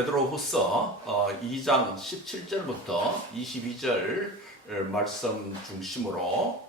베드로후서 2장 17절부터 22절 말씀 중심으로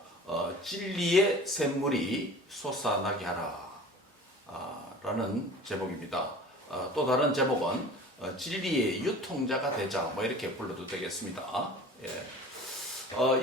진리의 샘물이 솟아나게 하라 라는 제목입니다. 또 다른 제목은 진리의 유통자가 되자 이렇게 불러도 되겠습니다.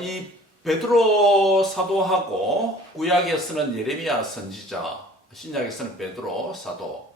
이 베드로 사도하고 구약에 쓰는 예레미야 선지자, 신약에 쓰는 베드로 사도,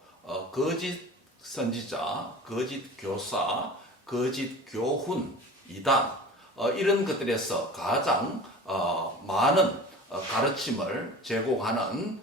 거짓 선지자, 거짓 교사, 거짓 교훈, 이단 이런 것들에서 가장 많은 가르침을 제공하는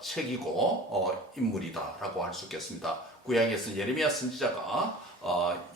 책이고 인물이다라고 할 수 있겠습니다. 구약에서 예레미야 선지자가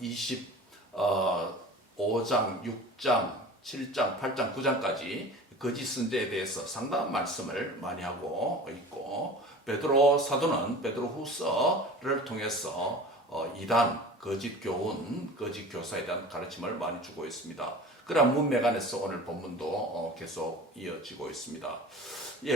25장, 6장, 7장, 8장, 9장까지 거짓 선지자에 대해서 상당한 말씀을 많이 하고 있고, 베드로 사도는 베드로후서를 통해서 이단, 거짓 교훈, 거짓 교사에 대한 가르침을 많이 주고 있습니다. 그런 문맥 안에서 오늘 본문도 계속 이어지고 있습니다.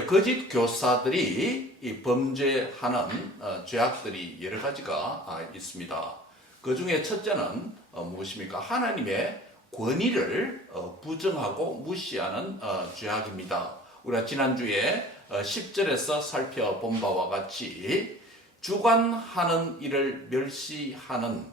거짓 교사들이 범죄하는 죄악들이 여러 가지가 있습니다. 그 중에 첫째는 무엇입니까? 하나님의 권위를 부정하고 무시하는 죄악입니다. 우리가 지난주에 10절에서 살펴본 바와 같이 주관하는 일을 멸시하는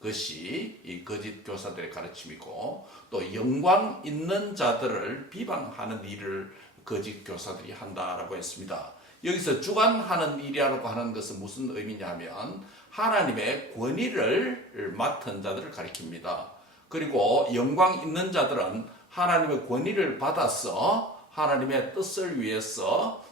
것이 이 거짓 교사들의 가르침이고, 또 영광 있는 자들을 비방하는 일을 거짓 교사들이 한다라고 했습니다. 여기서 주관하는 일이라고 하는 것은 무슨 의미냐면 하나님의 권위를 맡은 자들을 가리킵니다. 그리고 영광 있는 자들은 하나님의 권위를 받아서 하나님의 뜻을 위해서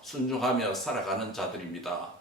순종하며 살아가는 자들입니다.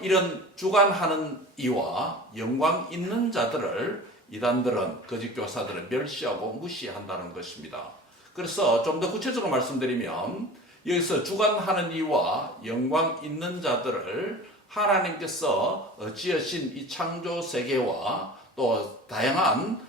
이런 주관하는 이와 영광 있는 자들을 이단들은, 거짓 교사들은 멸시하고 무시한다는 것입니다. 그래서 좀 더 구체적으로 말씀드리면, 여기서 주관하는 이와 영광 있는 자들을 하나님께서 지으신 이 창조 세계와 또 다양한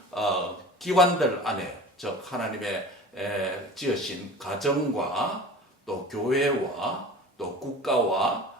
기관들 안에, 즉 하나님의 지으신 가정과 또 교회와 또 국가와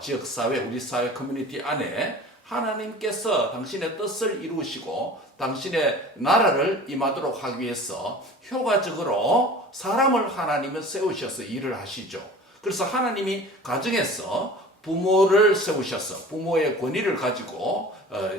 지역사회, 우리 사회 커뮤니티 안에 하나님께서 당신의 뜻을 이루시고 당신의 나라를 임하도록 하기 위해서 효과적으로 사람을 하나님은 세우셔서 일을 하시죠. 그래서 하나님이 가정에서 부모를 세우셔서 부모의 권위를 가지고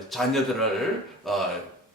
자녀들을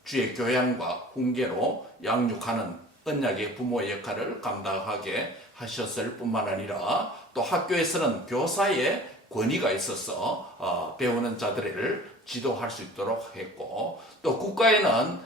주의 교양과 훈계로 양육하는 언약의 부모의 역할을 감당하게 하셨을 뿐만 아니라, 또 학교에서는 교사의 권위가 있어서 배우는 자들을 지도할 수 있도록 했고, 또 국가에는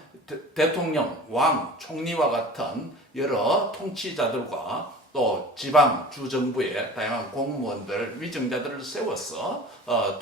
대통령, 왕, 총리와 같은 여러 통치자들과 또 지방, 주정부의 다양한 공무원들, 위정자들을 세워서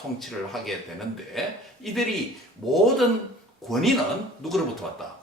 통치를 하게 되는데, 이들이 모든 권위는 누구로부터 왔다?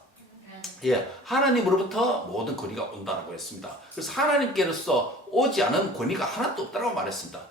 하나님으로부터 모든 권위가 온다고 했습니다. 그래서 하나님께로서 오지 않은 권위가 하나도 없다고 말했습니다.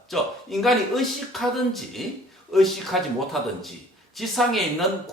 인간이 의식하든지 의식하지 못하든지 지상에 있는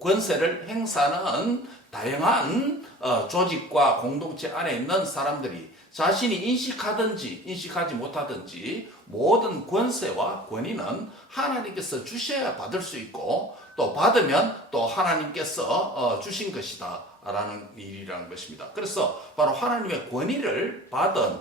권세를 행사하는 다양한 조직과 공동체 안에 있는 사람들이 자신이 인식하든지 인식하지 못하든지 모든 권세와 권위는 하나님께서 주셔야 받을 수 있고, 또 받으면 또 하나님께서 주신 것이다 라는 일이라는 것입니다. 그래서 바로 하나님의 권위를 받은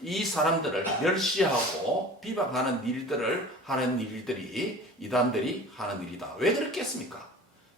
이 사람들을 멸시하고 비방하는 일들을 하는 일들이 이단들이 하는 일이다. 왜 그렇겠습니까?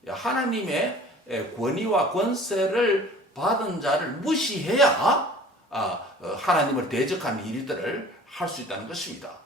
하나님의 권위와 권세를 받은 자를 무시해야 하나님을 대적하는 일들을 할 수 있다는 것입니다.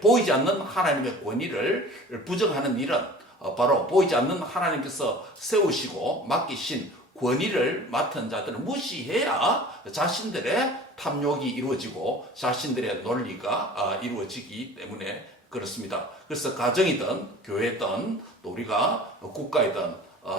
보이지 않는 하나님의 권위를 부정하는 일은 바로 보이지 않는 하나님께서 세우시고 맡기신 권위를 맡은 자들을 무시해야 자신들의 탐욕이 이루어지고 자신들의 논리가 이루어지기 때문에 그렇습니다. 그래서 가정이든 교회든 또 우리가 국가이든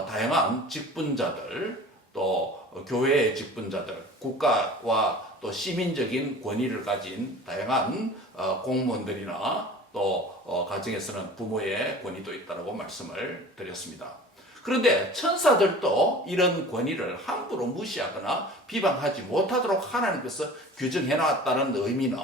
다양한 직분자들, 또 교회의 직분자들, 국가와 또 시민적인 권위를 가진 다양한 공무원들이나 또 가정에서는 부모의 권위도 있다고 말씀을 드렸습니다. 그런데 천사들도 이런 권위를 함부로 무시하거나 비방하지 못하도록 하나님께서 규정해 놨다는 의미는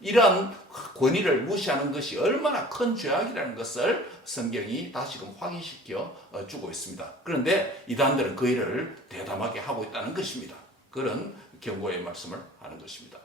이런 권위를 무시하는 것이 얼마나 큰 죄악이라는 것을 성경이 다시금 확인시켜 주고 있습니다. 그런데 이단들은 그 일을 대담하게 하고 있다는 것입니다. 그런 경고의 말씀을 하는 것입니다.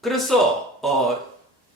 그래서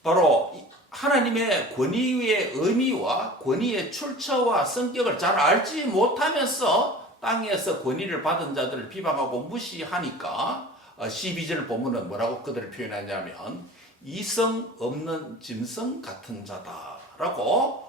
바로 하나님의 권위의 의미와 권위의 출처와 성격을 잘 알지 못하면서 땅에서 권위를 받은 자들을 비방하고 무시하니까 12절 본문은 뭐라고 그들을 표현하냐면 이성 없는 짐승 같은 자다라고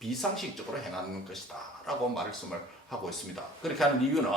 비상식적으로 행하는 것이다 라고 말씀을 하고 있습니다. 그렇게 하는 이유는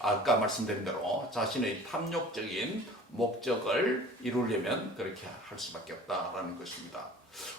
아까 말씀드린 대로 자신의 탐욕적인 목적을 이루려면 그렇게 할 수밖에 없다라는 것입니다.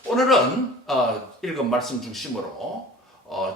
오늘은 읽은 말씀 중심으로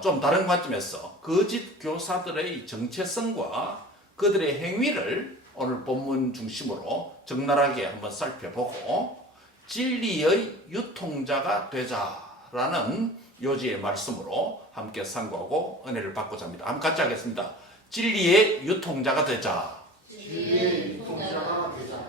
좀 다른 관점에서 거짓 교사들의 정체성과 그들의 행위를 오늘 본문 중심으로 적나라하게 한번 살펴보고 진리의 유통자가 되자라는 요지의 말씀으로 함께 상고하고 은혜를 받고자 합니다. 한번 같이 하겠습니다. 진리의 유통자가 되자. 진리의 유통자가 되자.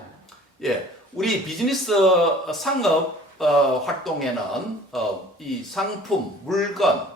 예, 우리 비즈니스 상업 활동에는 이 상품, 물건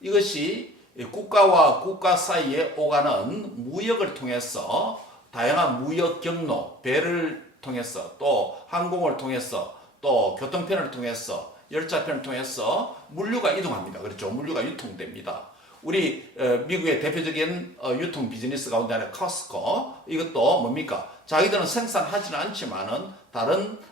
이것이 국가와 국가 사이에 오가는 무역을 통해서 다양한 무역 경로, 배를 통해서 또 항공을 통해서 또 교통편을 통해서 열차편을 통해서 물류가 이동합니다. 그렇죠? 물류가 유통됩니다. 우리 미국의 대표적인 유통 비즈니스 가운데 하나 커스코, 이것도 뭡니까? 자기들은 생산하지는 않지만은 다른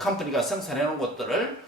컴퍼니가 생산해 놓은 것들을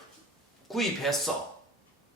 구입해서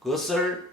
그것을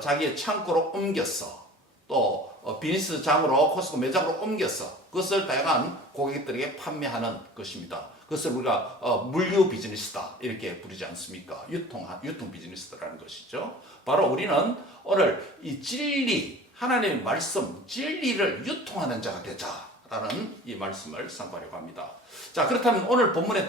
자기의 창고로 옮겨서 또 비즈니스장으로 코스코 매장으로 옮겨서 그것을 다양한 고객들에게 판매하는 것입니다. 그것을 우리가 물류 비즈니스다 이렇게 부르지 않습니까? 유통 비즈니스라는 것이죠. 바로 우리는 오늘 이 진리, 하나님의 말씀, 진리를 유통하는 자가 되자라는 이 말씀을 상고하려고 합니다. 자, 그렇다면 오늘 본문에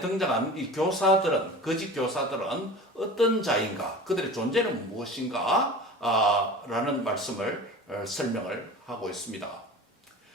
등장한 이 교사들은, 거짓 교사들은 어떤 자인가? 그들의 존재는 무엇인가? 라는 말씀을 설명을 하고 있습니다.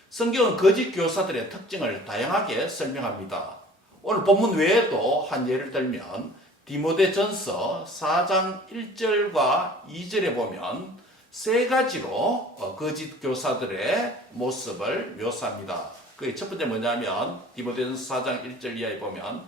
성경은 거짓 교사들의 특징을 다양하게 설명합니다. 오늘 본문 외에도 한 예를 들면 디모데전서 4장 1절과 2절에 보면 세 가지로 거짓 교사들의 모습을 묘사합니다. 그 첫 번째 뭐냐면 디모데전서 4장 1절 이하에 보면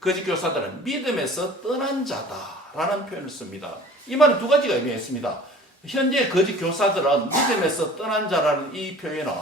거짓 교사들은 믿음에서 떠난 자다라는 표현을 씁니다. 이 말은 두 가지가 의미했습니다. 현재 거짓 교사들은 믿음에서 떠난 자라는 이 표현은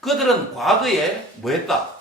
그들은 과거에 뭐했다?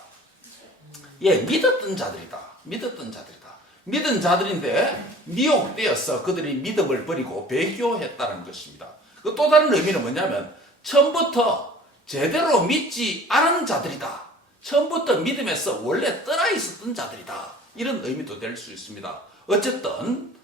예, 믿었던 자들이다. 믿었던 자들이다. 믿은 자들인데 미혹되어서 그들이 믿음을 버리고 배교했다는 것입니다. 그 또 다른 의미는 뭐냐면 처음부터 제대로 믿지 않은 자들이다. 처음부터 믿음에서 원래 떠나 있었던 자들이다. 이런 의미도 될 수 있습니다. 어쨌든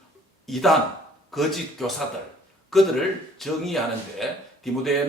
이단, 거짓 교사들, 그들을 정의하는데 디모데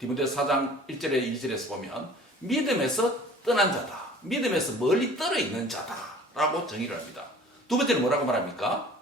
4장 1절에 2절에서 보면 믿음에서 떠난 자다. 믿음에서 멀리 떨어 있는 자다라고 정의를 합니다. 두 번째는 뭐라고 말합니까?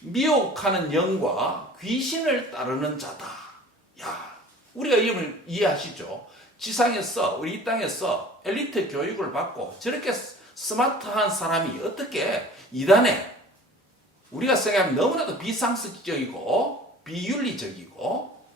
미혹하는 영과 귀신을 따르는 자다. 야, 우리가 이걸 이해하시죠? 지상에서, 우리 이 땅에서 엘리트 교육을 받고 저렇게 스마트한 사람이 어떻게 이단에 우리가 생각하면 너무나도 비상식적이고 비윤리적이고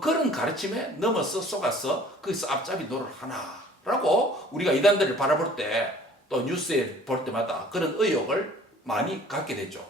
그런 가르침에 넘어서 속아서 거기서 앞잡이 노릇을 하나라고 우리가 이단들을 바라볼 때 또 뉴스에 볼 때마다 그런 의혹을 많이 갖게 되죠.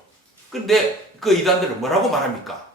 그런데 그 이단들은 뭐라고 말합니까?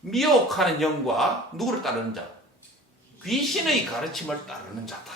미혹하는 영과 누구를 따르는 자? 귀신의 가르침을 따르는 자다.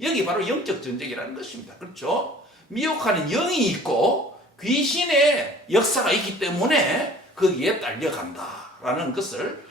여기 바로 영적 전쟁이라는 것입니다. 그렇죠? 미혹하는 영이 있고 귀신의 역사가 있기 때문에 거기에 딸려간다라는 것을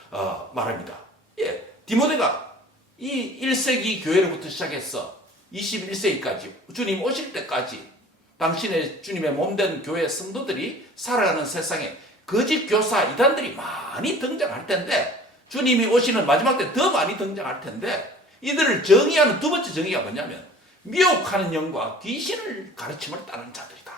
말합니다. 예, 디모데가 이 1세기 교회로부터 시작해서 21세기까지 주님 오실 때까지 당신의 주님의 몸된 교회 성도들이 살아가는 세상에 거짓 교사 이단들이 많이 등장할 텐데 주님이 오시는 마지막 때 더 많이 등장할 텐데 이들을 정의하는 두 번째 정의가 뭐냐면 미혹하는 영과 귀신을 가르침을 따르는 자들이다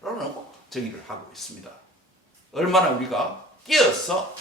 라고 정의를 하고 있습니다. 얼마나 우리가 깨어서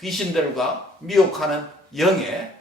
귀신들과 미혹하는 영에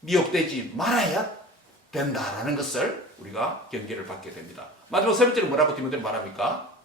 미혹되지 말아야 된다라는 것을 우리가 경계를 받게 됩니다. 마지막 세 번째로 뭐라고 디모데는 말합니까?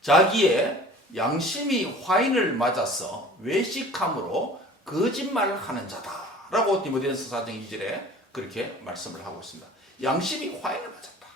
자기의 양심이 화인을 맞아서 외식함으로 거짓말하는 자다라고 디모데전서 4장 2절에 그렇게 말씀을 하고 있습니다. 양심이 화인을 맞았다.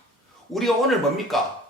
우리가 오늘 뭡니까?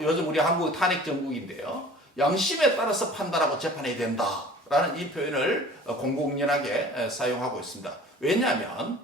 요즘 우리 한국 탄핵 정국인데요. 양심에 따라서 판단하고 재판해야 된다라는 이 표현을 공공연하게 사용하고 있습니다. 왜냐하면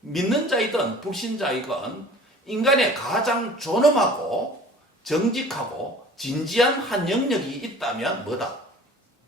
믿는 자이든 불신자이건 인간의 가장 존엄하고 정직하고 진지한 한 영역이 있다면 뭐다?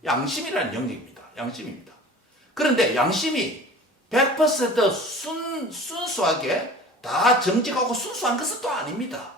양심이라는 영역입니다. 양심입니다. 그런데 양심이 100% 순수하게 다 정직하고 순수한 것은 또 아닙니다.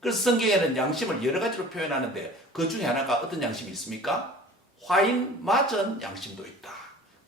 그래서 성경에는 양심을 여러 가지로 표현하는데 그 중에 하나가 어떤 양심이 있습니까? 화인 맞은 양심도 있다.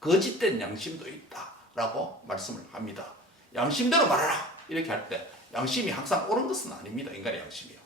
거짓된 양심도 있다. 라고 말씀을 합니다. 양심대로 말하라. 이렇게 할 때 양심이 항상 옳은 것은 아닙니다. 인간의 양심이요.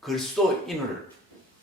그리스도인을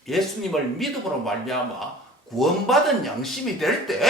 예수님을 믿음으로 말미암아 구원받은 양심이 될 때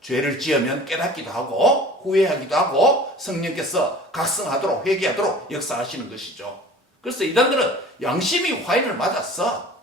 죄를 지으면 깨닫기도 하고 후회하기도 하고 성령께서 각성하도록 회개하도록 역사하시는 것이죠. 그래서 이단들은 양심이 화인을 맞았어.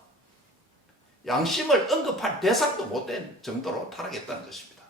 양심을 언급할 대상도 못된 정도로 타락했다는 것입니다.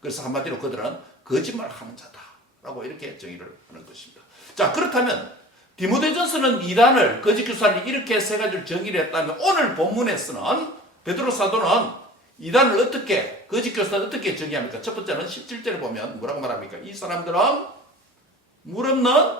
그래서 한마디로 그들은 거짓말하는 자다라고 이렇게 정의를 하는 것입니다. 자, 그렇다면 디모데전서는 이단을 거짓 교사를 이렇게 세 가지를 정의를 했다면 오늘 본문에서는 베드로 사도는 이단을 어떻게 거짓 교사를 어떻게 정의합니까? 첫 번째는 17절에 보면 뭐라고 말합니까? 이 사람들은 물 없는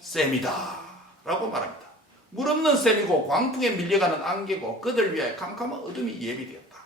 셈이다 라고 말합니다. 물 없는 셈이고 광풍에 밀려가는 안개고 그들 위하여 캄캄한 어둠이 예비되었다.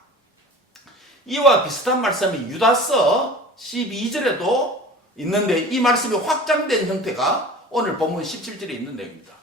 이와 비슷한 말씀이 유다서 12절에도 있는데 이 말씀이 확장된 형태가 오늘 본문 17절에 있는 내용입니다.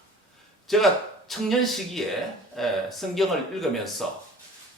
제가 청년 시기에 성경을 읽으면서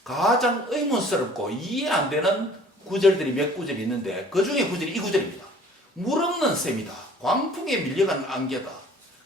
가장 의문스럽고 이해 안 되는 구절들이 몇 구절이 있는데 그 중에 구절이 이 구절입니다. 물 없는 셈이다. 광풍에 밀려가는 안개다.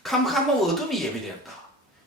캄캄한 어둠이 예비되었다.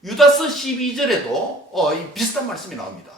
유다서 12절에도 비슷한 말씀이 나옵니다.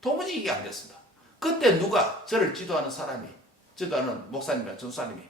도무지 이해 안 됐습니다. 그때 누가 저를 지도하는 사람이 지도하는 목사님이나 전사님이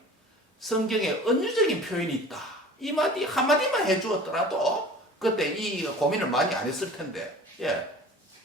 성경에 은유적인 표현이 있다. 이 마디 한마디만 해주었더라도 그때 이 고민을 많이 안 했을 텐데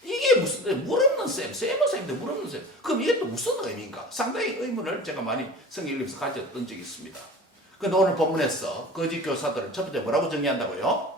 이게 무슨 물 없는 셈, 셈은 셈인데 물 없는 셈. 그럼 이게 또 무슨 의미인가? 상당히 의문을 제가 많이 성경 읽으면서 가졌던 적이 있습니다. 그런데 오늘 본문에서 거짓 교사들을 첫 번째 뭐라고 정의한다고요?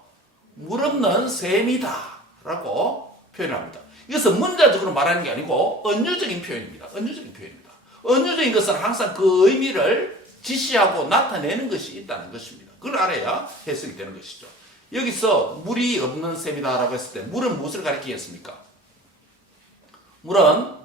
물 없는 셈이다 라고 표현합니다. 이것은 문자적으로 말하는 게 아니고 은유적인 표현입니다. 은유적인 표현입니다. 은유적인 것은 항상 그 의미를 지시하고 나타내는 것이 있다는 것입니다. 그걸 알아야 해석이 되는 것이죠. 여기서 물이 없는 셈이다 라고 했을 때 물은 무엇을 가리키겠습니까? 물은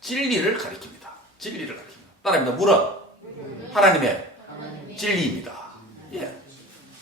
진리를 가리킵니다. 진리를 가리킵니다. 따라합니다. 물은 하나님의 진리입니다.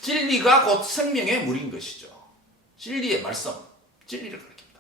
진리가 곧 생명의 물인 것이죠. 진리의 말씀, 진리를 가리킵니다.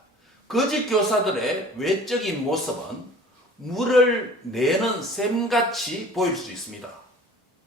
거짓 교사들의 외적인 모습은 물을 내는 셈같이 보일 수 있습니다.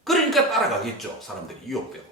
그러니까 따라가겠죠. 사람들이 유혹되고.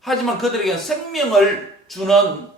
하지만 그들에게는 생명을 주는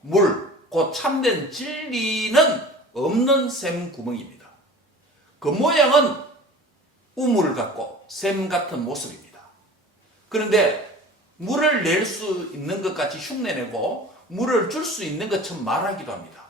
물, 곧 참된 진리는 없는 셈 구멍입니다. 그 모양은 우물을 갖고 셈 같은 모습입니다. 그런데 물을 낼 수 있는 것 같이 흉내내고 물을 줄 수 있는 것처럼 말하기도 합니다.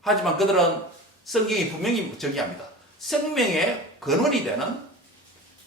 하지만 그들은 성경이 분명히 정의합니다. 생명의 근원이 되는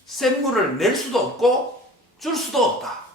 샘물을 낼 수도 없고 줄 수도 없다.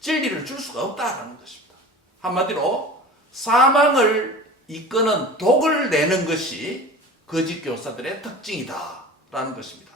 진리를 줄 수가 없다라는 것입니다. 한마디로 사망을 이끄는 독을 내는 것이 거짓 교사들의 특징이다라는 것입니다.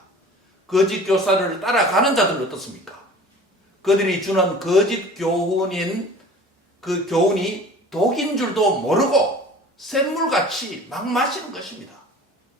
거짓 교사를 따라가는 자들은 어떻습니까? 그들이 주는 거짓 교훈인 그 교훈이 독인 줄도 모르고 샘물같이 막 마시는 것입니다.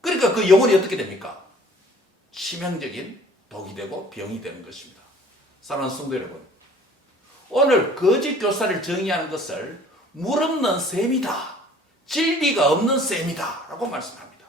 그러니까 그 영혼이 어떻게 됩니까? 치명적인 독이 되고 병이 되는 것입니다. 사랑하는 성도 여러분, 오늘 거짓 교사를 정의하는 것을 물 없는 셈이다, 진리가 없는 셈이다 라고 말씀합니다.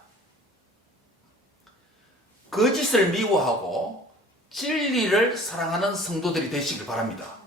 거짓을 미워하고 진리를 사랑하는 성도들이 되시길 바랍니다.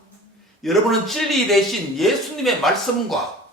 여러분은 진리 대신 예수님의 말씀과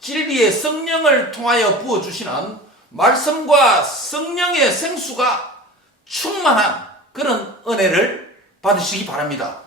진리의 성령을 통하여 부어주시는 말씀과 성령의 생수가 충만한 그런 은혜를 받으시기 바랍니다.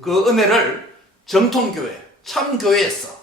그 은혜를 정통교회, 참교회에서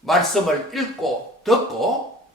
말씀을 읽고 듣고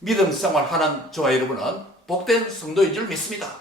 믿음 생활하는 저와 여러분은 복된 성도인 줄 믿습니다.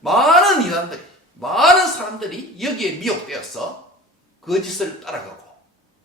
많은 이단들이, 많은 사람들이 여기에 미혹되어서 거짓을 따라가고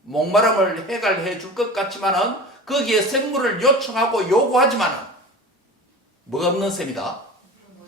목마름을 해결해 줄 것 같지만은 거기에 샘물을 요청하고 요구하지만은 뭐가 없는 셈이다?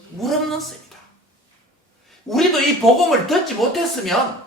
물 없는 셈이다. 우리도 이 복음을 듣지 못했으면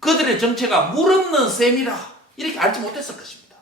그들의 정체가 물 없는 셈이라 이렇게 알지 못했을 것입니다.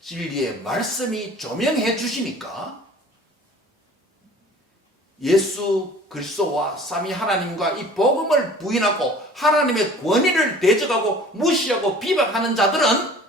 진리의 말씀이 조명해 주시니까 예수 그리스도와 삼위 하나님과 이 복음을 부인하고 하나님의 권위를 대적하고 무시하고 비방하는 자들은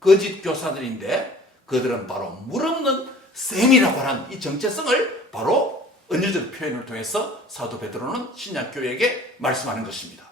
거짓 교사들인데 그들은 바로 물 없는 셈이라고 하는 이 정체성을 바로 은유적 표현을 통해서 사도 베드로는 신약교회에게 말씀하는 것입니다.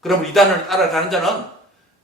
그러면 이단을 따라가는 자는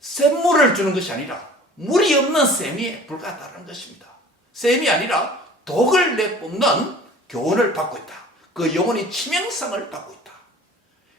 샘물을 주는 것이 아니라 물이 없는 셈에 불과하다는 것입니다. 셈이 아니라 독을 내뿜는 교훈을 받고 있다. 그 영혼이 치명상을 받고 있다.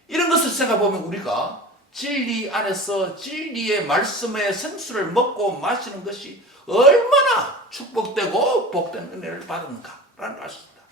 이런 것을 생각해보면 우리가 진리 안에서 진리의 말씀의 생수를 먹고 마시는 것이 얼마나 축복되고 복된 은혜를 받는가라는 걸 알 수 있다.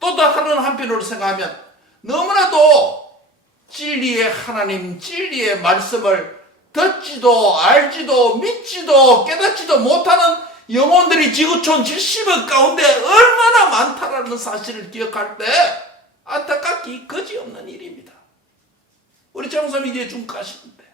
또 다른 한편으로 생각하면 너무나도 진리의 하나님, 진리의 말씀을 듣지도 알지도 믿지도 깨닫지도 못하는 영혼들이 지구촌 70억 가운데 얼마나 많다라는 사실을 기억할 때 안타깝기 거지없는 일입니다. 우리 장사님 이제 중가시는데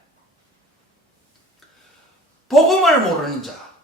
복음을 모르는 자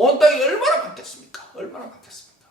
온 땅이 얼마나 많겠습니까? 얼마나 많겠습니까?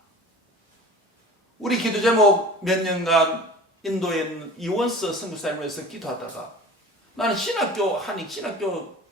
우리 기도 제목 몇 년간 인도에 있는 이원스 선교사님에서 기도하다가 나는 신학교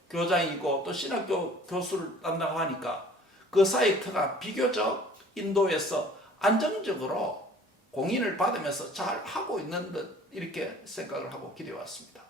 교장이고 또 신학교 교수를 담당하고 하니까 그 사이트가 비교적 인도에서 안정적으로 공인을 받으면서 잘 하고 있는 듯 이렇게 생각을 하고 기도해 왔습니다.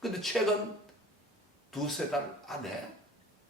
근데 최근 두세 달 안에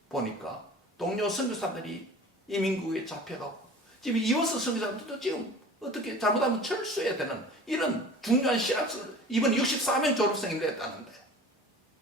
보니까 동료 선교사들이 이민국에 잡혀가고 지금 이원스 선교사들도 지금 어떻게 잘못하면 철수해야 되는 이런 중요한 신학생을 이번 64명 졸업생인데 했다는데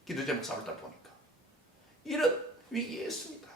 기도 제목 4월달 보니까 이런 위기에 있습니다.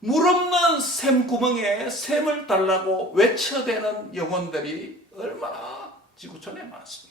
물 없는 샘 구멍에 샘을 달라고 외쳐대는 영혼들이 얼마나 지구촌에 많습니까?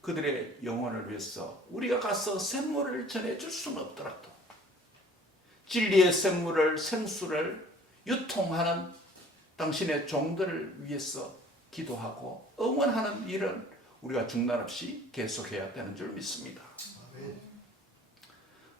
그들의 영혼을 위해서 우리가 가서 샘물을 전해줄 수는 없더라도 진리의 샘물을 생수를 유통하는 당신의 종들을 위해서 기도하고 응원하는 일을 우리가 중단 없이 계속해야 되는 줄 믿습니다.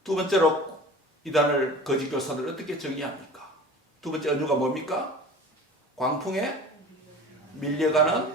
두 번째로 이단을 거짓 교사들 어떻게 정의합니까? 두 번째 은유가 뭡니까? 광풍에 밀려가는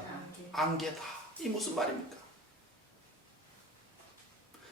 안개다. 이 무슨 말입니까?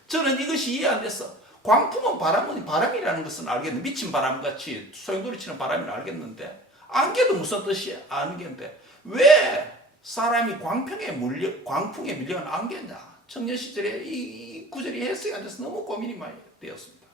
저는 이것이 이해 안 됐어. 광풍은 바람이라는 것은 알겠는데 미친 바람같이 소용돌이 치는 바람을 알겠는데 안개도 무슨 뜻이야? 안개인데 왜 사람이 광풍에 밀려가는 안개냐? 청년 시절에 이 구절이 해석이 안 돼서 너무 고민이 많이 되었습니다.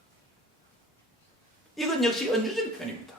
이건 역시 은유적 표현입니다.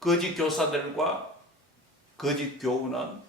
거짓 교사들과 거짓 교훈은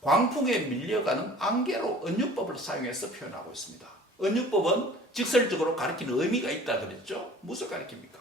광풍에 밀려가는 안개로 은유법을 사용해서 표현하고 있습니다. 은유법은 직설적으로 가리키는 의미가 있다 그랬죠? 무엇을 가리킵니까?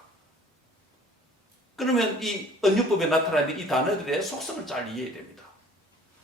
그러면 이 은유법에 나타나는 이 단어들의 속성을 잘 이해해야 됩니다.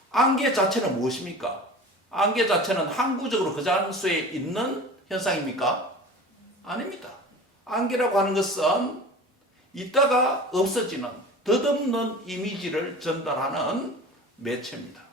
안개 자체는 무엇입니까? 안개 자체는 항구적으로 그 장소에 있는 현상입니까? 아닙니다. 안개라고 하는 것은 있다가 없어지는 덧없는 이미지를 전달하는 매체입니다.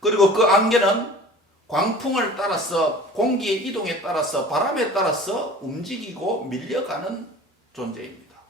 그리고 그 안개는 광풍을 따라서 공기의 이동에 따라서 바람에 따라서 움직이고 밀려가는 존재입니다.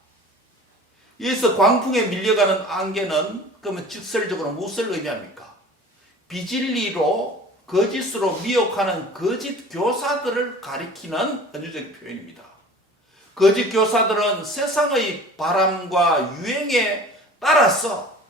이에서 광풍에 밀려가는 안개는 그러면 직설적으로 무엇을 의미합니까? 비진리로 거짓으로 미혹하는 거짓 교사들을 가리키는 은유적 표현입니다. 거짓 교사들은 세상의 바람과 유행에 따라서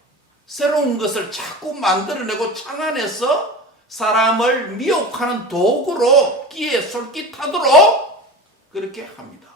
새로운 것을 자꾸 만들어내고 창안해서 사람을 미혹하는 도구로 끼에 솔깃하도록 그렇게 합니다.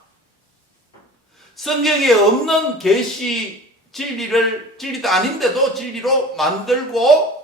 성경에 없는 계시 진리도 아닌데도 진리로 만들고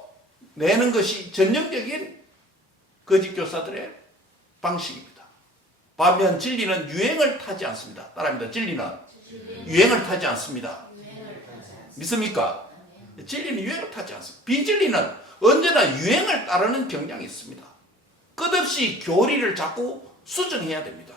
내는 것이 전형적인 거짓 교사들의 방식입니다. 반면 진리는 유행을 타지 않습니다. 따라합니다. 진리는 유행을 타지 않습니다. 믿습니까? 진리는 유행을 타지 않습니다. 비진리는 언제나 유행을 따르는 경향이 있습니다. 끝없이 교리를 자꾸 수정해야 됩니다.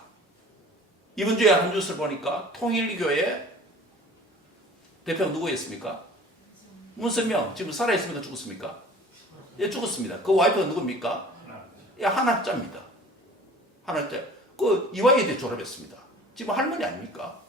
이번 주에 한 뉴스를 보니까 통일교회 대표가 누구였습니까? 문선명. 지금 살아있습니까? 죽었습니까? 예, 죽었습니다. 그 와이프가 누굽니까? 예, 한학자입니다. 한학자. 그 이화여대 졸업했습니다. 지금 할머니 아닙니까?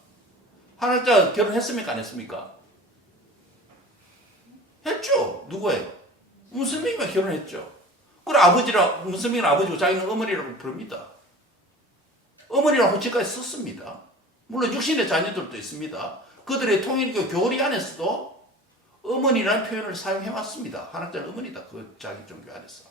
한학자 결혼했습니까? 안 했습니까? 했죠. 누구예요? 문선명이만 결혼했죠. 그리고 문선명은 아버지고 자기는 어머니라고 부릅니다. 어머니라고 호칭까지 썼습니다. 물론 육신의 자녀들도 있습니다. 그들의 통일교 교리 안에서도 어머니라는 표현을 사용해왔습니다. 한학자는 어머니다. 그 자기 종교 안에서.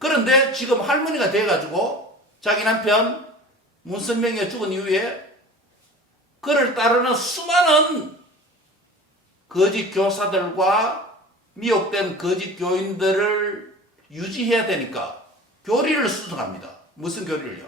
그런데 지금 할머니가 돼가지고 자기 남편 문선명이 죽은 이후에 그를 따르는 수많은 거짓 교사들과 미혹된 거짓 교인들을 유지해야 되니까 교리를 수정합니다. 무슨 교리를요?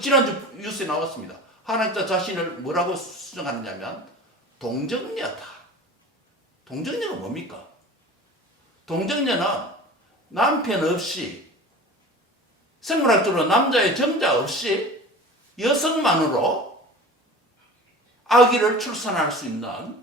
지난주 뉴스에 나왔습니다. 한학자 자신을 뭐라고 수정하느냐면 동정녀다. 동정녀가 뭡니까? 동정녀는 남편 없이 생물학적으로 남자의 정자 없이 여성만으로 아기를 출산할 수 있는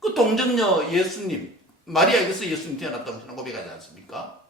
그 동정녀 예수님, 마리아에게서 예수님 태어났다고 저는 고백하지 않습니까?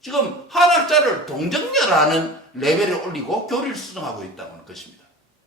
지금 한학자를 동정녀라는 레벨에 올리고 교리를 수정하고 있다는 것입니다.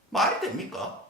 말이 됩니까?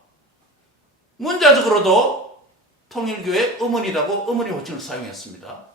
문자적으로도 통일교회 어머니라고 어머니 호칭을 사용했습니다.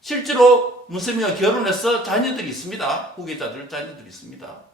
실제로 문선미가 결혼해서 자녀들이 있습니다. 후계자들 자녀들이 있습니다.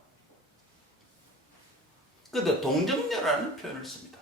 그런데 동정녀라는 표현을 씁니다.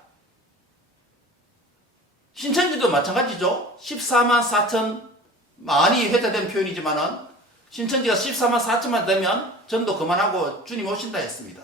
신천지도 마찬가지죠. 14만 4천 많이 회자된 표현이지만은 신천지가 14만 4천만 되면 전도 그만하고 주님 오신다 했습니다.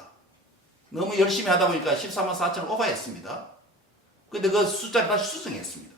너무 열심히 하다 보니까 14만 4천을 오버했습니다. 그런데 그 숫자를 다시 수정했습니다.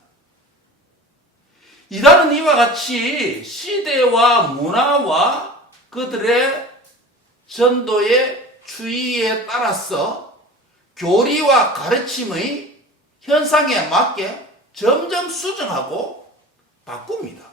이단은 이와 같이 시대와 문화와 그들의 전도의 추이에 따라서 교리와 가르침의 현상에 맞게 점점 수정하고 바꿉니다.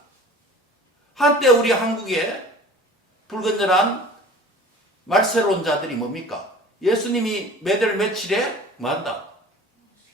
한때 우리 한국에 불건전한 말세론자들이 뭡니까? 예수님이 몇월 며칠에 뭐한다?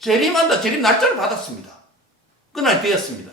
재림한다. 재림 날짜를 받았습니다. 그날 되었습니다.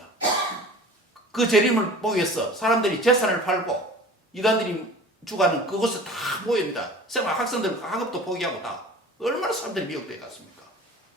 그 재림을 보기 위해서 사람들이 재산을 팔고 이단들이 주가는 그곳에 다 모입니다. 생활 학생들 학업도 포기하고 다. 얼마나 사람들이 미혹되어 갔습니까?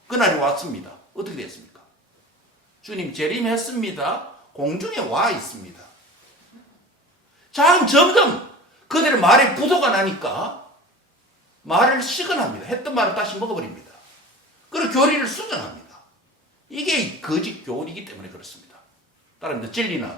그날이 왔습니다. 어떻게 됐습니까? 주님 재림했습니다. 공중에 와 있습니다. 자, 점점 그들의 말에 부도가 나니까 말을 시건합니다. 했던 말을 다시 먹어버립니다. 그리고 교리를 수정합니다. 이게 거짓 교리이기 때문에 그렇습니다. 따라합니다. 진리는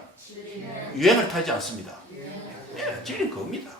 유행을 타지 않습니다. 네, 진리는 그겁니다.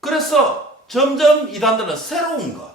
그래서 점점 이단들은 새로운 것,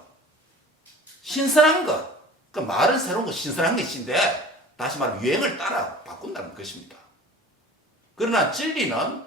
신선한 것, 그러니까 말은 새로운 것, 신선한 것인데 다시 말하면 유행을 따라 바꾼다는 것입니다. 그러나 진리는,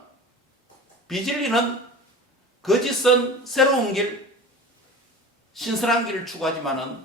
비진리는 거짓은 새로운 길, 신선한 길을 추구하지만은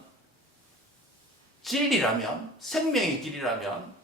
진리라면, 생명의 길이라면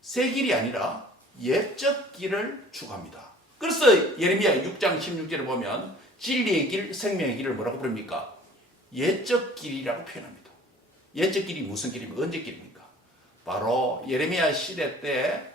새 길이 아니라 옛적 길을 추구합니다. 그래서 예레미야 6장 16절에 보면 진리의 길, 생명의 길을 뭐라고 부릅니까? 옛적 길이라고 표현합니다. 옛적 길이 무슨 길입니까? 언제 길입니까? 바로 예레미야 시대 때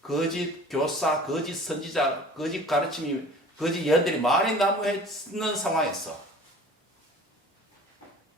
거짓 교사, 거짓 선지자, 거짓 가르침이, 거짓 예언들이 많이 난무했는 상황에서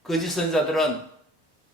거짓 선지자들은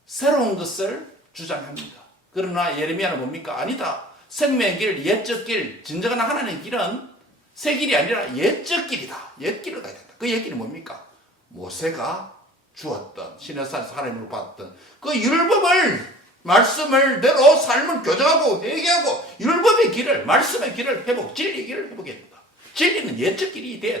새로운 것을 주장합니다. 그러나 예레미야는 뭡니까? 아니다. 생명의 길, 옛적 길, 진정한 하나님의 길은 새 길이 아니라 옛적 길이다. 옛 길을 가야 된다. 그 옛 길이 뭡니까? 모세가 주었던 신의 산에서 하나님을 받았던 그 율법을 말씀을 대로 삶을 교정하고 회개하고 율법의 길을 말씀의 길을 회복 진리의 길을 회복해야 된다. 진리는 옛적 길이 돼야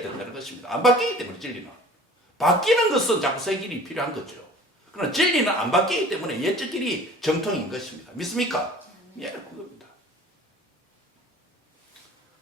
된다는 것입니다. 안 바뀌기 때문에 진리는 바뀌는 것은 자꾸 새 길이 필요한 거죠. 그러나 진리는 안 바뀌기 때문에 옛적 길이 정통인 것입니다. 믿습니까? 예, 그겁니다.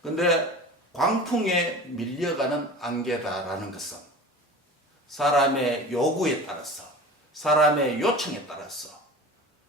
근데 광풍에 밀려가는 안개다라는 것은 사람의 요구에 따라서 사람의 요청에 따라서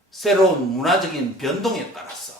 새로운 문화적인 변동에 따라서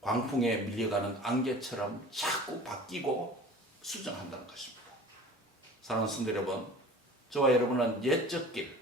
광풍에 밀려가는 안개처럼 자꾸 바뀌고 수정한다는 것입니다. 사랑하는 성도 여러분, 저와 여러분은 옛적 길,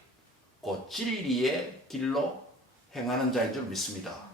곧 진리의 길로 행하는 자인 줄 믿습니다.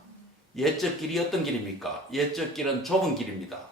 옛적 길이 어떤 길입니까? 옛적 길은 좁은 길입니다.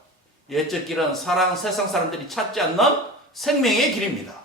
옛적 길은 세상 사람들이 찾지 않는 생명의 길입니다.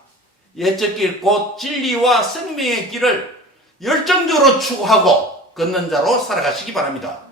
옛적 길, 곧 진리와 생명의 길을 열정적으로 추구하고 걷는 자로 살아가시기 바랍니다.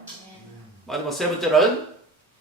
마지막 세 번째는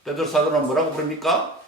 베드로 사도는 뭐라고 부릅니까?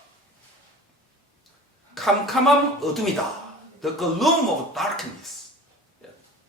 캄캄한 어둠이다. The gloom of darkness.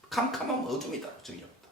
캄캄한 어둠이다. 정의합니다.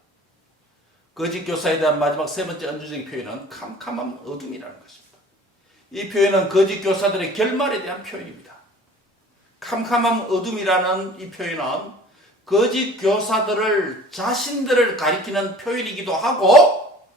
거짓 교사에 대한 마지막 세 번째 언주적인 표현은 캄캄한 어둠이라는 것입니다. 이 표현은 거짓 교사들의 결말에 대한 표현입니다. 캄캄한 어둠이라는 이 표현은 거짓 교사들을 자신들을 가리키는 표현이기도 하고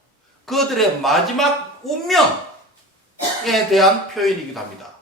그들의 마지막 운명에 대한 표현이기도 합니다.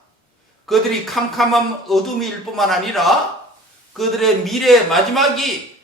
그들이 캄캄한 어둠일 뿐만 아니라 그들의 미래의 마지막이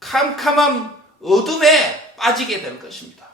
캄캄한 어둠에 빠지게 될 것입니다.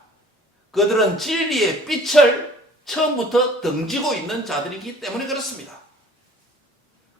그들은 진리의 빛을 처음부터 등지고 있는 자들이기 때문에 그렇습니다.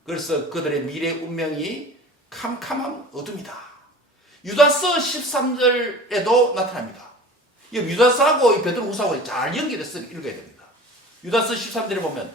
그래서 그들의 미래 운명이 캄캄한 어둠이다. 유다서 13절에도 나타납니다. 이 유다서하고 베드로후서하고 잘 연결해서 읽어야 됩니다. 유다서 13절에 보면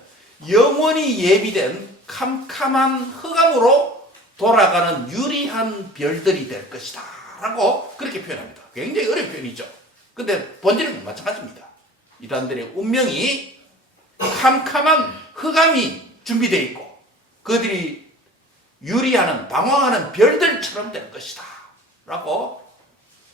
영원히 예비된 캄캄한 흑암으로 돌아가는 유리한 별들이 될 것이다 라고 그렇게 표현합니다. 굉장히 어려운 표현이죠. 근데 본질은 마찬가지입니다. 이단들의 운명이 캄캄한 흑암이 준비되어 있고 그들이 유리하는 방황하는 별들처럼 될 것이다 라고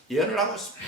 예언을 하고 있습니다.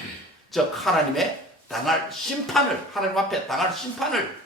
즉 하나님의 당할 심판을 하나님 앞에 당할 심판을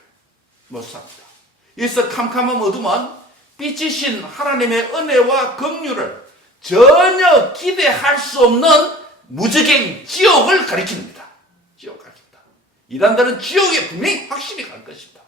묘사합니다. 여기서 캄캄한 어둠은 빛이신 하나님의 은혜와 긍휼을 전혀 기대할 수 없는 무적행 지옥을 가리킵니다. 지옥 가리킵니다. 이단들은 지옥에 분명히 확실히 갈 것입니다.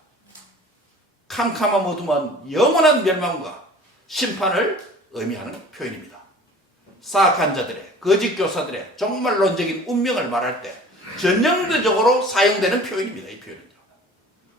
캄캄한 어둠은 영원한 멸망과 심판을 의미하는 표현입니다. 사악한 자들의 거짓 교사들의 종말론적인 운명을 말할 때 전형적으로 사용되는 표현입니다. 이 표현은요.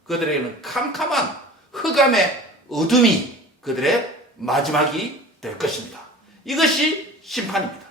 그들에게는 캄캄한 흑암의 어둠이 그들의 마지막이 될 것입니다. 이것이 심판입니다.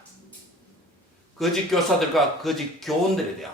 거짓 교사들과 거짓 교훈들에 대한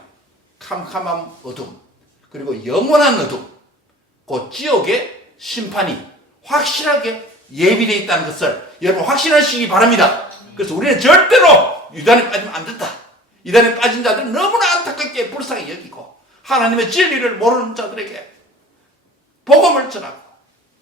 캄캄한 어둠 그리고 영원한 어둠 그 지옥의 심판이 확실하게 예비되어 있다는 것을 여러분 확신하시기 바랍니다. 그래서 우리는 절대로 유단에 빠지면 안 된다. 유단에 빠진 자들은 너무나 안타깝게 불쌍히 여기고 하나님의 진리를 모르는 자들에게 복음을 전하고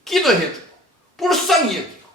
기도해주고 불쌍히 여기고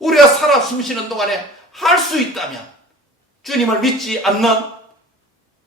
우리가 살아 숨쉬는 동안에 할 수 있다면 주님을 믿지 않는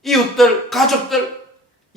이웃들, 가족들,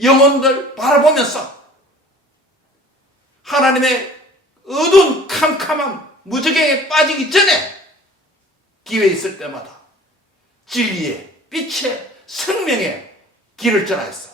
영혼들 바라보면서 하나님의 어두운 캄캄한 무적행에 빠지기 전에 기회 있을 때마다 진리의 빛의 생명의 길을 전하였어.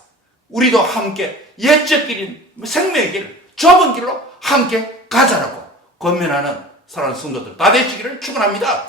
우리도 함께 옛적 길인 생명의 길, 좁은 길로 함께 가자라고 권면하는 사랑하는 성도들 다 되시기를 축원합니다.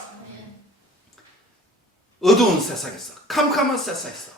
어두운 세상에서 캄캄한 세상에서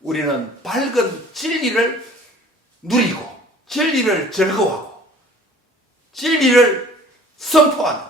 우리는 밝은 진리를 누리고 진리를 즐거워하고 진리를 선포하는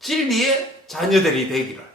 진리의 자녀들이 되기를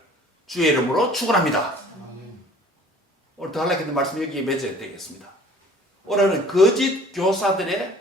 주의 이름으로 축원합니다. 오늘 더 하려고 했던 말씀이 여기에 맺어야 되겠습니다. 오늘은 거짓 교사들의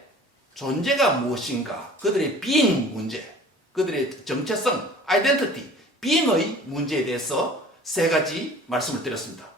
존재가 무엇인가, 그들의 being 문제, 그들의 정체성, 아이덴티티, being의 문제에 대해서 세 가지 말씀을 드렸습니다.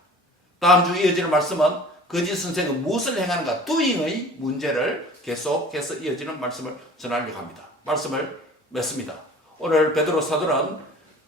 다음 주 이어지는 말씀은 거짓 선생은 무엇을 행하는가, doing의 문제를 계속해서 이어지는 말씀을 전하려고 합니다. 말씀을 맺습니다. 오늘 베드로 사도는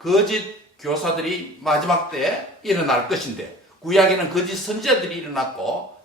거짓 교사들이 마지막 때 일어날 것인데, 구약에는 거짓 선지자들이 일어났고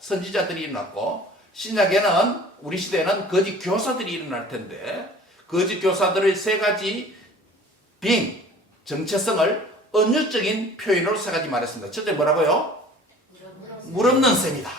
신약에는 우리 시대에는 거짓 교사들이 일어날 텐데, 거짓 교사들의 세 가지 정체성을 은유적인 표현으로 세 가지 말했습니다. 첫째 뭐라고요? 물 없는 셈이다.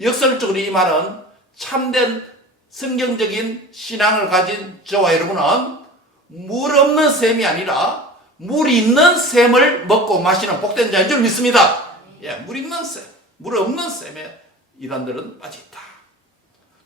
역설적으로 이 말은 참된 성경적인 신앙을 가진 저와 여러분은 물 없는 셈이 아니라 물 있는 셈을 먹고 마시는 복된 자인 줄 믿습니다. 예, 물 있는 셈, 물 없는 셈에 이단들은 빠져 있다.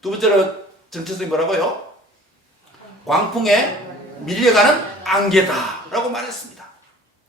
두 번째로 정체성이 뭐라고요? 광풍에 밀려가는 안개다라고 말했습니다.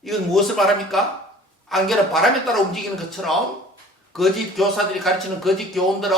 이건 무엇을 말합니까? 안개는 바람에 따라 움직이는 것처럼 거짓 교사들이 가르치는 거짓 교훈들은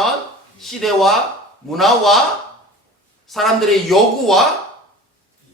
시대와 문화와 사람들의 요구와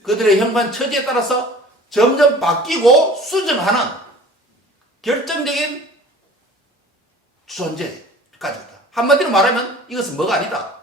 그들의 형반 처지에 따라서 점점 바뀌고 수정하는 결정적인 존재를 가지고 있다. 한마디로 말하면 이것은 뭐가 아니다?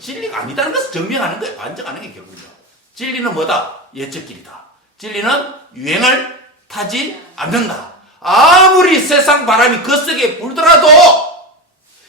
진리가 아니다는 것을 증명하는 거예요. 반증하는 게 결국은요. 진리는 뭐다? 예측길이다. 진리는 유행을 타지 않는다. 아무리 세상 바람이 거세게 불더라도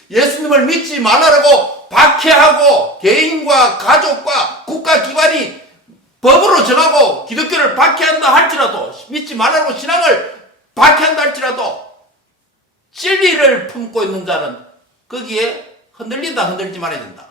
예수님을 믿지 말라고 박해하고 개인과 가족과 국가기관이 법으로 정하고 기독교를 박해한다 할지라도, 믿지 말라고 신앙을 박해한다 할지라도 진리를 품고 있는 자는 거기에 흔들리지 말아야 된다.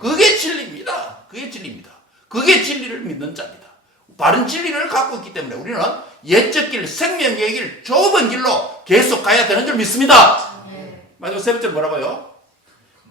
그게 진리입니다. 그게 진리입니다. 그게 진리를 믿는 자입니다. 바른 진리를 갖고 있기 때문에 우리는 예적 길, 생명의 길, 좁은 길로 계속 가야 되는 줄 믿습니다. 마지막 세 번째는 뭐라고요?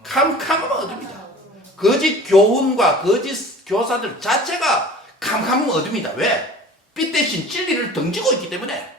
캄캄한 어둠이다. 거짓 교훈과 거짓 교사들 자체가 캄캄한 어둠이다. 왜? 빛 대신 진리를 등지고 있기 때문에,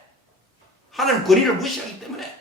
하나님 권위를 무시하기 때문에,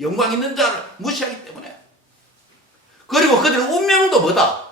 영광 있는 자를 무시하기 때문에, 그리고 그들의 운명도 뭐다?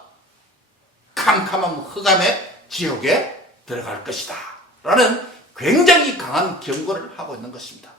캄캄한 흑암의 지옥에 들어갈 것이다 라는 굉장히 강한 경고를 하고 있는 것입니다.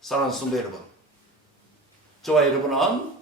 사랑하는 성도 여러분, 저와 여러분은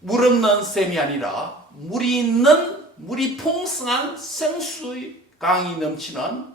물 없는 셈이 아니라 물이 풍성한 생수의 강이 넘치는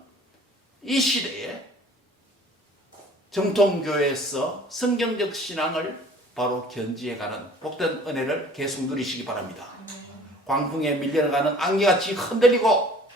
이 시대에 정통교회에서 성경적 신앙을 바로 견지해가는 복된 은혜를 계속 누리시기 바랍니다. 광풍에 밀려나가는 안개같이 흔들리고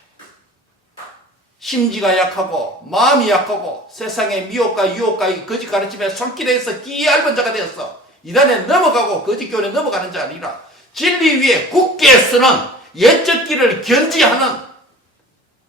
심지가 약하고 마음이 약하고 세상의 미혹과 유혹과 거짓 가르침에 손길에서 끼 얇은 자가 되어서 이단에 넘어가고 거짓 교훈에 넘어가는 자가 아니라 진리 위에 굳게 서는 예적 길을 견지하는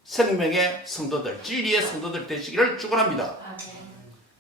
생명의 성도들, 진리의 성도들 되시기를 축원합니다.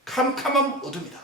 캄캄한 어둠이다.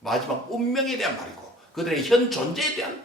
마지막 운명에 대한 말이고 그들의 현 존재에 대한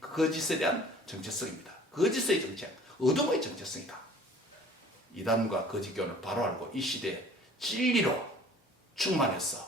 거짓에 대한 정체성입니다. 거짓의 정체, 어둠의 정체성이다. 이단과 거짓 교훈을 바로 알고 이 시대에 진리로 충만해서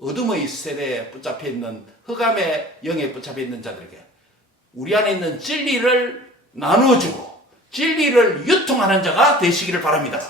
어둠의 세대에 붙잡혀 있는, 흑암의 영에 붙잡혀 있는 자들에게 우리 안에 있는 진리를 나누어주고 진리를 유통하는 자가 되시기를 바랍니다.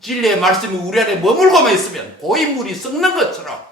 진리의 말씀이 우리 안에 머물고만 있으면 고인물이 썩는 것처럼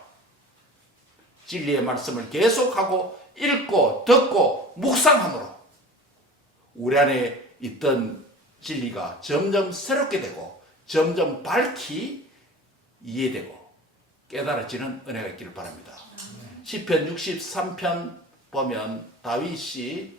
진리의 말씀을 계속하고 읽고 듣고 묵상함으로 우리 안에 있던 진리가 점점 새롭게 되고 점점 밝히 이해되고 깨달아지는 은혜가 있기를 바랍니다. 시편 63편 보면 다윗이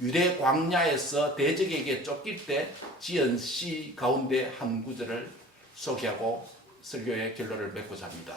유대 광야에서 대적에게 쫓길 때 지은 시 가운데 한 구절을 소개하고 설교의 결론을 맺고자 합니다.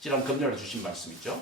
지난 금요일에 주신 말씀이죠.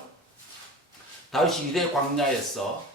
다윗이 유대 광야에서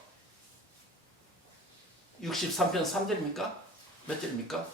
63편 3절입니까? 몇 절입니까?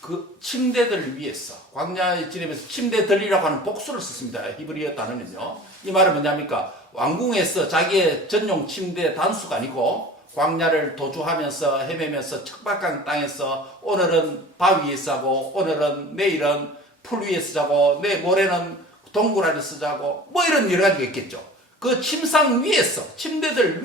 그 침대들을 위해서 광야에 지내면서 침대들이라고 하는 복수를 썼습니다. 히브리어 단어는요. 이 말은 뭐냐입니까? 왕궁에서 자기의 전용 침대 단수가 아니고 광야를 도주하면서 헤매면서 척박한 땅에서 오늘은 바위에서 자고 오늘은 내일은 풀 위에서 자고 모레는 동굴 안에서 자고 뭐 이런 여러 가지가 있겠죠. 그 침상 위에서 침대들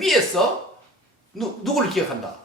위에서 누구를 기억한다?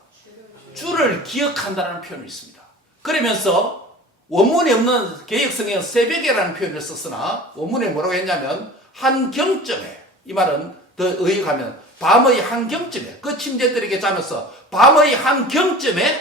주를 기억한다는 표현이 있습니다. 그러면서 원문에 없는 개역성경 새벽에라는 표현을 썼으나 원문에 뭐라고 했냐면 한 경점에, 이 말은 더 의역하면 밤의 한 경점에, 그 침대들에게 자면서 밤의 한 경점에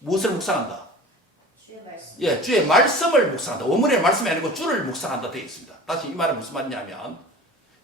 무엇을 묵상한다? 예, 주의 말씀을 묵상한다. 원문의 말씀이 아니고 주를 묵상한다 되어 있습니다. 다시 이 말은 무슨 말이냐면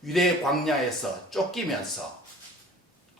유대 광야에서 쫓기면서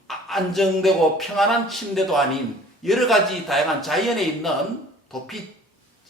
안정되고 평안한 침대도 아닌 여러 가지 다양한 자연에 있는 도피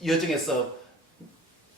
여정에서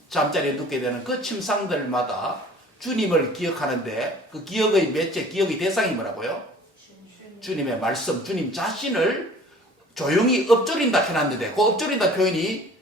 잠자리에 눕게 되는 그 침상들마다 주님을 기억하는데 그 기억의 매체, 기억의 대상이 뭐라고요? 주님의 말씀, 주님 자신을 조용히 엎조린다 해놨는데 그 엎조린다 표현이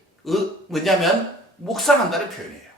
뭐냐면 묵상한다는 표현이에요.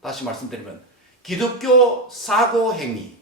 다시 말씀드리면 기독교 사고 행위,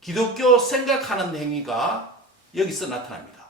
기독교 생각하는 행위가 여기서 나타납니다.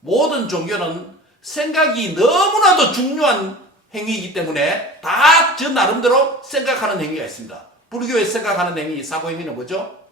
모든 종교는 생각이 너무나도 중요한 행위이기 때문에 다 저 나름대로 생각하는 행위가 있습니다. 불교에 생각하는 행위, 사고 행위는 뭐죠?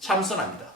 참선합니다.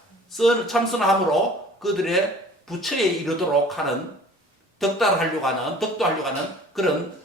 참선함으로 그들의 부처에 이르도록 하는 덕도하려고 하는 그런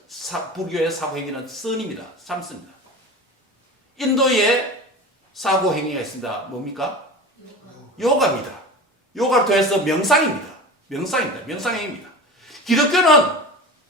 불교의 사고 행위는 선입니다. 참선입니다. 인도에 사고 행위가 있습니다. 뭡니까? 요가입니다. 요가를 통해서 명상입니다. 명상행위입니다. 기독교는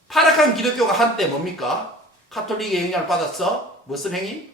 타락한 기독교가 한때 뭡니까? 카톨릭의 영향을 받아서 무슨 행위?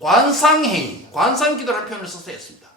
관상행위, 관상기도라는 표현을 써서 했습니다.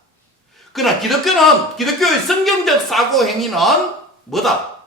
그러나 기독교의 성경적 사고 행위는 뭐다?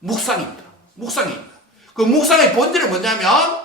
묵상입니다. 그 묵상의 본질은 뭐냐면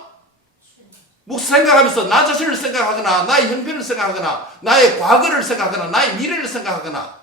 생각하면서 나 자신을 생각하거나 나의 형편을 생각하거나 나의 과거를 생각하거나 나의 미래를 생각하거나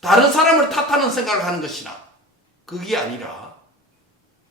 다른 사람을 탓하는 생각을 하는 것이나 그게 아니라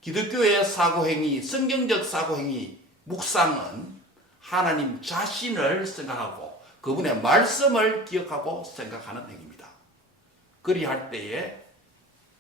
기독교의 사고행위, 성경적 사고행위, 묵상은 하나님 자신을 생각하고 그분의 말씀을 기억하고 생각하는 행위입니다. 그리할 때에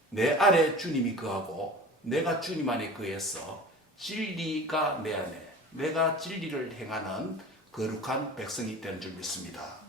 내 안에 주님이 거하고 내가 주님 안에 거해서 진리가 내 안에 내가 진리를 행하는 거룩한 백성이 되는 줄 믿습니다.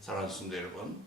사랑하는 성도 여러분,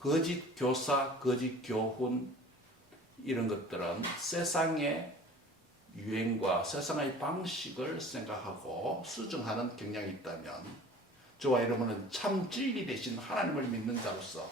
거짓 교사, 거짓 교훈 이런 것들은 세상의 유행과 세상의 방식을 생각하고 수정하는 경향이 있다면 저와 여러분은 참 진리 대신 하나님을 믿는 자로서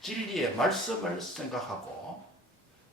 진리의 말씀을 생각하고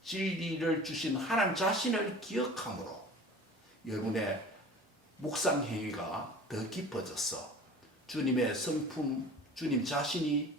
진리를 주신 하나님 자신을 기억함으로 여러분의 묵상 행위가 더 깊어져서 주님의 성품, 주님 자신이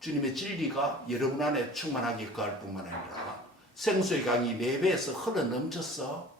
주님의 진리가 여러분 안에 충만하게 거할 뿐만 아니라 생수의 강이 내 배에서 흘러 넘쳐서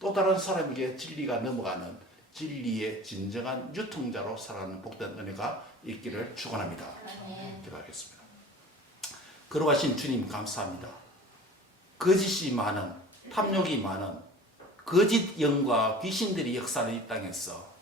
또 다른 사람에게 진리가 넘어가는 진리의 진정한 유통자로 살아가는 복된 은혜가 있기를 축원합니다. 기도하겠습니다. 걸어가신 주님 감사합니다. 거짓이 많은, 탐욕이 많은 거짓 영과 귀신들이 역사하는 이 땅에서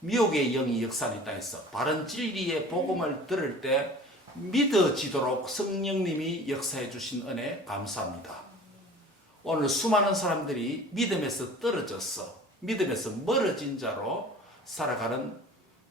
미혹의 영이 역사하는 이 땅에서 바른 진리의 복음을 들을 때 믿어지도록 성령님이 역사해 주신 은혜 감사합니다. 오늘 수많은 사람들이 믿음에서 떨어져서 믿음에서 멀어진 자로 살아가는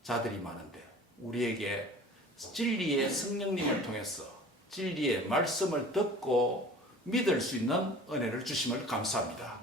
자들이 많은데 우리에게 진리의 성령님을 통해서 진리의 말씀을 듣고 믿을 수 있는 은혜를 주심을 감사합니다.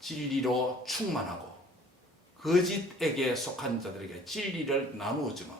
진리로 충만하고 거짓에게 속한 자들에게 진리를 나누어주는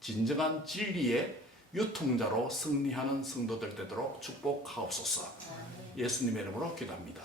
진정한 진리의 유통자로 승리하는 성도들 되도록 축복하옵소서. 예수님의 이름으로 기도합니다.